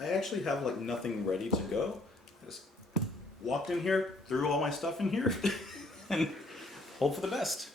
I actually have like nothing ready to go. I just walked in here, threw all my stuff in here, and hope for the best.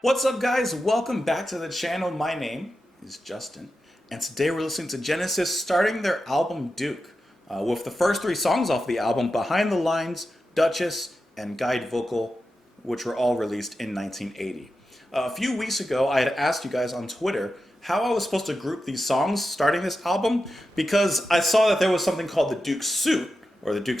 What's up, guys? Welcome back to the channel. My name is Justin, and today we're listening to Genesis starting their album Duke, with the first three songs off the album, Behind the Lines, Duchess, and Guide Vocal, which were all released in 1980. A few weeks ago, I had asked you guys on Twitter how I was supposed to group these songs starting this album, because I saw that there was something called the Duke Suite, or the Duke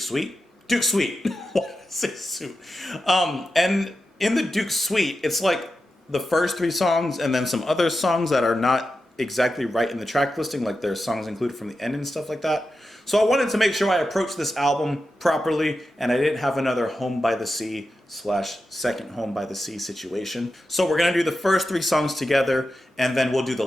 Suite? Duke Suite. Why did I say suit? And in the Duke Suite, it's like the first three songs and then some other songs that are not exactly right in the track listing, like there's songs included from the end and stuff like that. So I wanted to make sure I approached this album properly and I didn't have another Home by the Sea / second Home by the Sea situation. So we're gonna do the first three songs together, and then we'll do the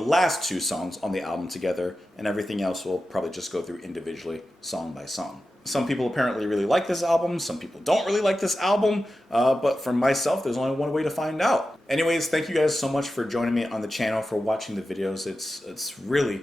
last two songs on the album together, and everything else we'll probably just go through individually, song by song. Some people apparently really like this album, some people don't really like this album, but for myself, there's only one way to find out. Anyways, thank you guys so much for joining me on the channel, for watching the videos. It's really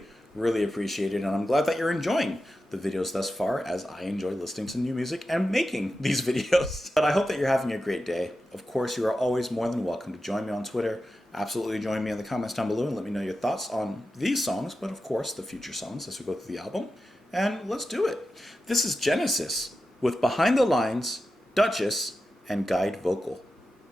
appreciated, and I'm glad that you're enjoying the videos thus far, as I enjoy listening to new music and making these videos. But I hope that you're having a great day. Of course, you are always more than welcome to join me on Twitter. Absolutely join me in the comments down below and let me know your thoughts on these songs, but of course the future songs as we go through the album. And let's do it. This is Genesis with Behind the Lines, Duchess, and Guide Vocal.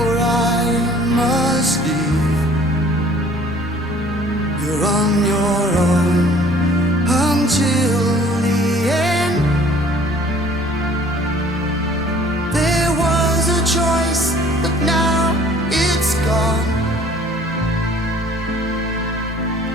for I must leave. You're on your own until the end. There was a choice, but now it's gone.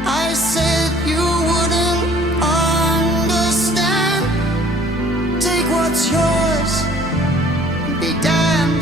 I said you wouldn't understand. Take what's yours and be damned.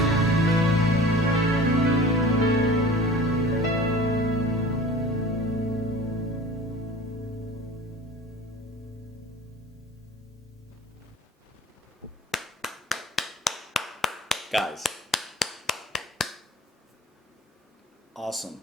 Guys, awesome.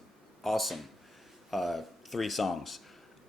3 songs.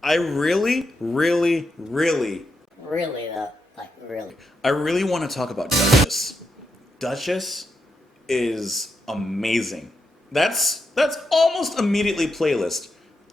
I really Really though, like really. I really want to talk about Duchess. Duchess is amazing. That's almost immediately playlist.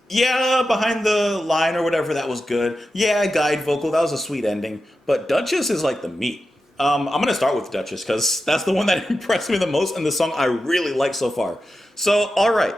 Yeah, Behind the Line or whatever, that was good. Yeah, guide vocal, that was a sweet ending. But Duchess is like the meat. I'm gonna start with Duchess because that's the one that impressed me the most and the song I really like so far. So, all right,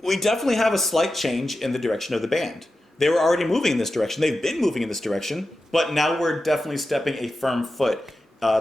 we definitely have a slight change in the direction of the band. They were already moving in this direction. They've been moving in this direction, but now we're definitely stepping a firm foot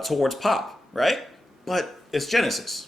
towards pop, right? But it's Genesis.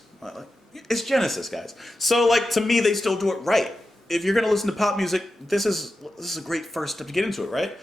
It's Genesis, guys. So, like, to me, they still do it right. If you're gonna listen to pop music, this is a great first step to get into it, right?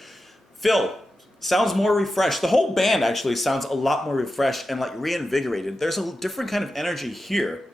Phil sounds more refreshed. The whole band actually sounds a lot more refreshed and like reinvigorated. There's a different kind of energy here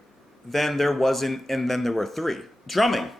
than there was in and then there were 3. Drumming,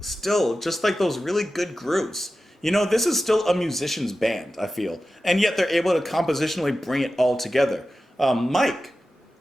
still just like those really good grooves. You know, this is still a musician's band, I feel, and yet they're able to compositionally bring it all together. Mike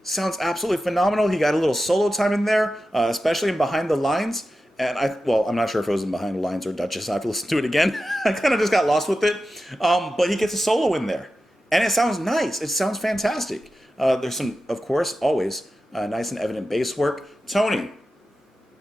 sounds absolutely phenomenal. He got a little solo time in there, especially in Behind the Lines. And I'm not sure if it was in Behind the Lines or Duchess. I have to listen to it again. I kind of just got lost with it. But he gets a solo in there. And it sounds nice. It sounds fantastic. There's some, of course, always nice and evident bass work. Tony.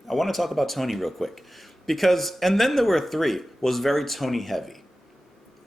I want to talk about Tony real quick. Because, and then there were 3, was very Tony heavy.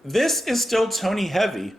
This is still Tony heavy,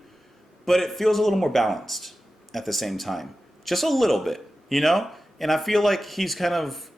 but it feels a little more balanced at the same time. Just a little bit, you know? And I feel like he's kind of,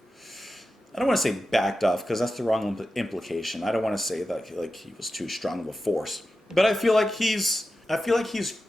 I don't want to say backed off because that's the wrong implication. I don't want to say that like he was too strong of a force, but I feel like he's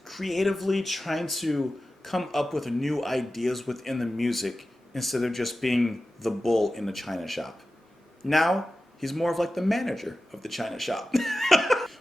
creatively trying to come up with new ideas within the music instead of just being the bull in the china shop. Now he's more of like the manager of the china shop.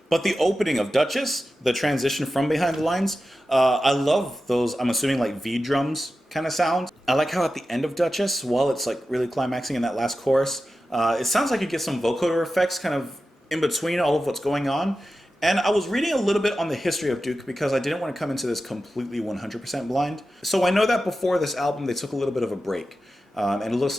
But the opening of Duchess, the transition from Behind the Lines, I love those, I'm assuming like V drums kind of sound. I like how at the end of Duchess, while it's like really climaxing in that last chorus, it sounds like you get some vocoder effects kind of in between all of what's going on. And I was reading a little bit on the history of Duke because I didn't want to come into this completely 100% blind. So I know that before this album, they took a little bit of a break. And it looks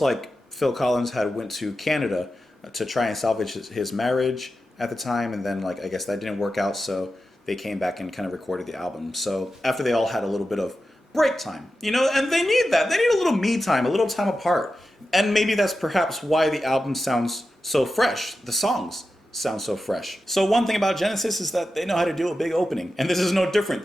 like Phil Collins had went to Canada to try and salvage his marriage at the time, and then like I guess that didn't work out, so they came back and kind of recorded the album. So after they all had a little bit of break time, you know, and they need that. They need a little me time, a little time apart. And maybe that's perhaps why the album sounds so fresh. The songs sound so fresh. So one thing about Genesis is that they know how to do a big opening, and this is no different.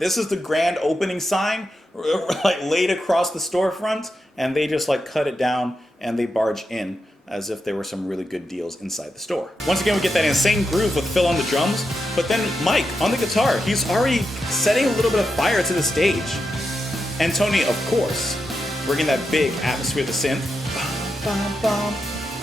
This is the grand opening sign like laid across the storefront, and they just like cut it down and they barge in as if there were some really good deals inside the store. Once again, we get that insane groove with Phil on the drums, but then Mike on the guitar, he's already setting a little bit of fire to the stage. And Tony, of course, bringing that big atmosphere to synth.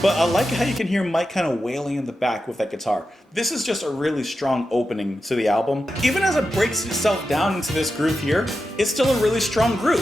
But I like how you can hear Mike kind of wailing in the back with that guitar. This is just a really strong opening to the album. Even as it breaks itself down into this groove here, it's still a really strong groove.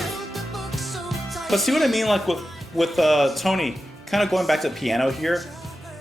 But see what I mean, like with Tony, kind of going back to the piano here,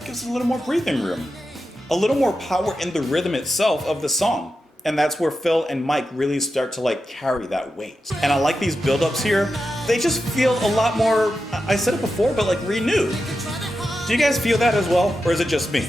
gives a little more breathing room. A little more power in the rhythm itself of the song. And that's where Phil and Mike really start to like carry that weight. And I like these build-ups here. They just feel a lot more, I said it before, but like renewed. Do you guys feel that as well? Or is it just me?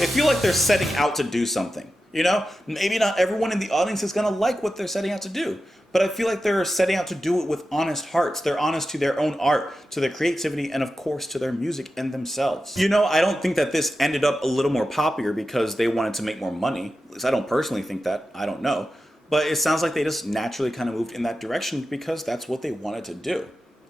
They feel like they're setting out to do something. You know, maybe not everyone in the audience is gonna like what they're setting out to do, but I feel like they're setting out to do it with honest hearts. They're honest to their own art, to their creativity, and of course to their music and themselves. You know, I don't think that this ended up a little more popular because they wanted to make more money. At least I don't personally think that. I don't know. But it sounds like they just naturally kind of moved in that direction because that's what they wanted to do.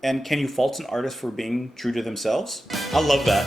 And can you fault an artist for being true to themselves? I love that.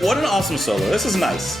What an awesome solo. This is nice.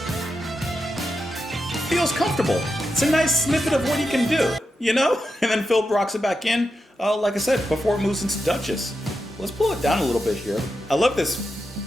Feels comfortable. It's a nice snippet of what he can do, you know? And then Phil rocks it back in, like I said, before it moves into Duchess. Let's pull it down a little bit here. I love this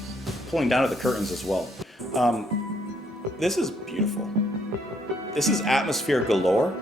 pulling down of the curtains as well. This is beautiful. This is atmosphere galore.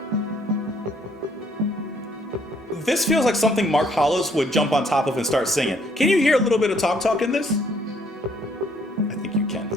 This feels like something Mark Hollis would jump on top of and start singing. Can you hear a little bit of talk in this? I think you can.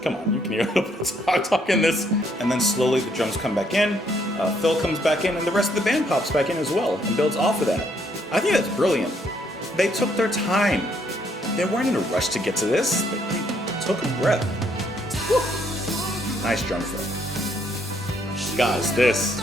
Come on, you can hear a little bit of talk in this. And then slowly the drums come back in, Phil comes back in, and the rest of the band pops back in as well and builds off of that. I think that's brilliant. They took their time. They weren't in a rush to get to this. They took a breath. Woo. Nice drum fill. Guys, this.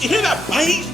You hear that bite?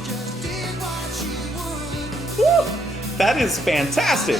Woo! That is fantastic.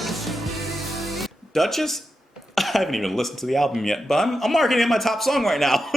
Duchess, I haven't even listened to the album yet, but I'm marking it in my top song right now.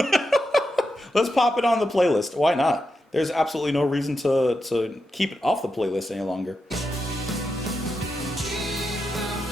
Let's pop it on the playlist. Why not? There's absolutely no reason to keep it off the playlist any longer.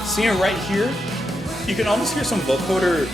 Seeing right here, you can almost hear some vocoder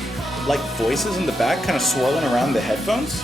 like voices in the back kind of swirling around the headphones.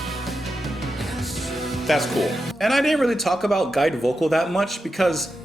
That's cool. And I didn't really talk about guide vocal that much because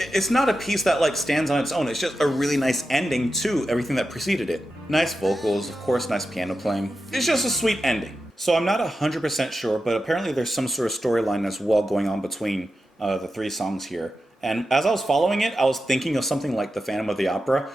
it's not a piece that like stands on its own. It's just a really nice ending to everything that preceded it. Nice vocals, of course, nice piano playing. It's just a sweet ending. So I'm not 100% sure, but apparently there's some sort of storyline as well going on between the three songs here. And as I was following it, I was thinking of something like the Phantom of the Opera.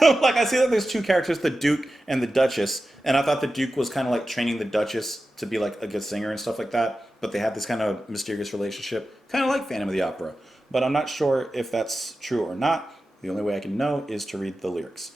Like I see that there's two characters, the Duke and the Duchess, and I thought the Duke was kind of like training the Duchess to be like a good singer and stuff like that, but they had this kind of mysterious relationship, kind of like Phantom of the Opera. But I'm not sure if that's true or not. The only way I can know is to read the lyrics.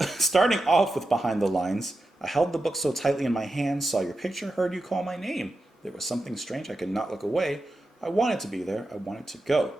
Starting off with Behind the Lines, I held the book so tightly in my hands, saw your picture, heard you call my name. There was something strange, I could not look away. I wanted to be there, I wanted to go.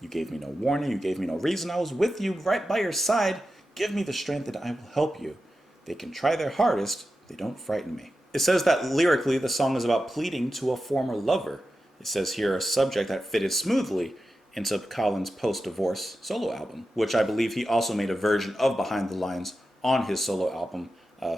You gave me no warning, you gave me no reason, I was with you, right by your side. Give me the strength and I will help you. They can try their hardest, they don't frighten me. It says that lyrically the song is about pleading to a former lover. It says here a subject that fitted smoothly into Colin's post-divorce solo album, which I believe he also made a version of Behind the Lines on his solo album,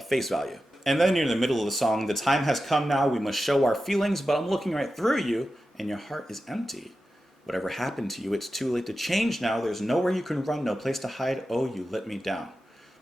Face Value. And then near the middle of the song, the time has come now, we must show our feelings, but I'm looking right through you, and your heart is empty. Whatever happened to you, it's too late to change now, there's nowhere you can run, no place to hide, oh, you let me down.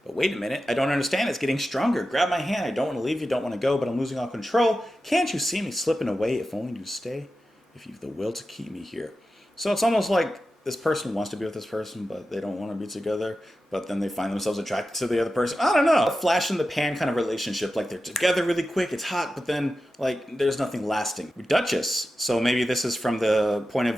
But wait a minute, I don't understand, it's getting stronger, grab my hand, I don't want to leave you, don't want to go, but I'm losing all control. Can't you see me slipping away, if only you stay, if you've the will to keep me here. So it's almost like this person wants to be with this person, but they don't want to be together, but then they find themselves attracted to the other person. I don't know. A flash in the pan kind of relationship, like they're together really quick, it's hot, but then like there's nothing lasting. Duchess, so maybe this is from the point of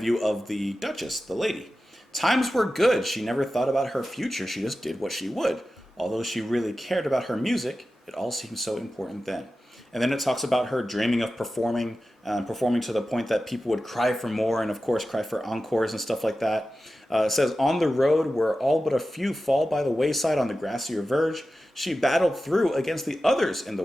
view of the Duchess, the lady. Times were good, she never thought about her future, she just did what she would. Although she really cared about her music, it all seemed so important then. And then it talks about her dreaming of performing to the point that people would cry for more and of course cry for encores and stuff like that. It says, on the road where all but a few fall by the wayside on the grassier verge, she battled through against the others in the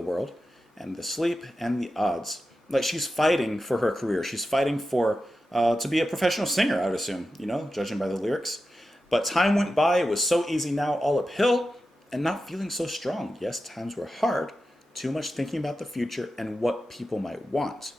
world and the sleep and the odds. Like she's fighting for her career. She's fighting for to be a professional singer, I would assume, you know, judging by the lyrics. But time went by, it was so easy now, all uphill and not feeling so strong. Yes, times were hard. Too much thinking about the future and what people might want.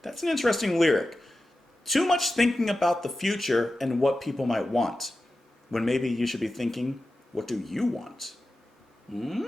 That's an interesting lyric. Too much thinking about the future and what people might want. When maybe you should be thinking, what do you want? And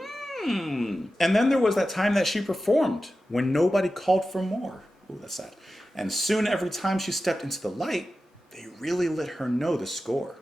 then there was that time that she performed when nobody called for more. Ooh, that's sad. And soon every time she stepped into the light, they really let her know the score.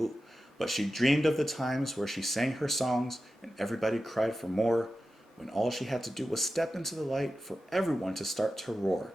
Ooh. But she dreamed of the times where she sang her songs and everybody cried for more. When all she had to do was step into the light for everyone to start to roar.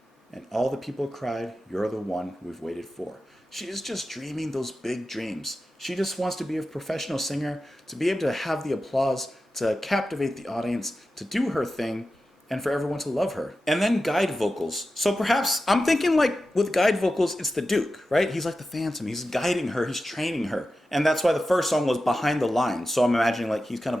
And all the people cried, you're the one we've waited for. She is just dreaming those big dreams. She just wants to be a professional singer, to be able to have the applause, to captivate the audience, to do her thing, and for everyone to love her. And then guide vocals. So perhaps, I'm thinking like with guide vocals, it's the Duke, right? He's like the Phantom. He's guiding her, he's training her. And that's why the first song was Behind the Lines. So I'm imagining like he's kind of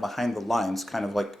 behind the lines, kind of like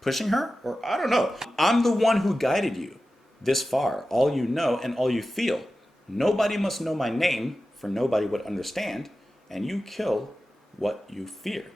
pushing her? Or I don't know. I'm the one who guided you this far. All you know and all you feel. Nobody must know my name. for nobody would understand, and you kill what you fear.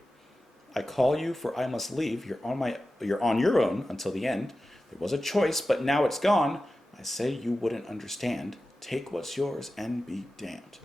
I call you, for I must leave. You're on your own until the end. There was a choice, but now it's gone. I say you wouldn't understand. Take what's yours and be damned.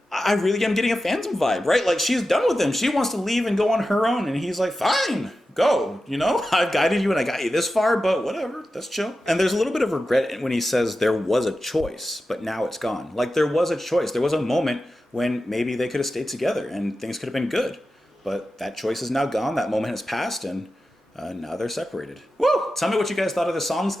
I really am getting a Phantom vibe, right? Like, she's done with him. She wants to leave and go on her own, and he's like, fine, go. You know, I've guided you and I got you this far, but whatever, that's chill. And there's a little bit of regret when he says there was a choice, but now it's gone. Like, there was a choice. There was a moment when maybe they could have stayed together and things could have been good. But that choice is now gone. That moment has passed, and now they're separated. Woo! Tell me what you guys thought of the songs,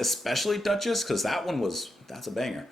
especially Duchess, because that's a banger.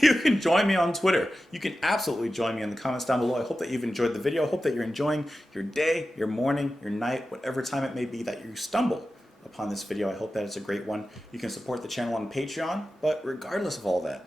You can join me on Twitter. You can absolutely join me in the comments down below. I hope that you've enjoyed the video. I hope that you're enjoying your day, your morning, your night, whatever time it may be that you stumble upon this video. I hope that it's a great one. You can support the channel on Patreon, but regardless of all that,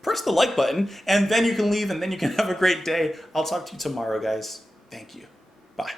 press the like button, and then you can leave, and then you can have a great day. I'll talk to you tomorrow, guys. Thank you. Bye.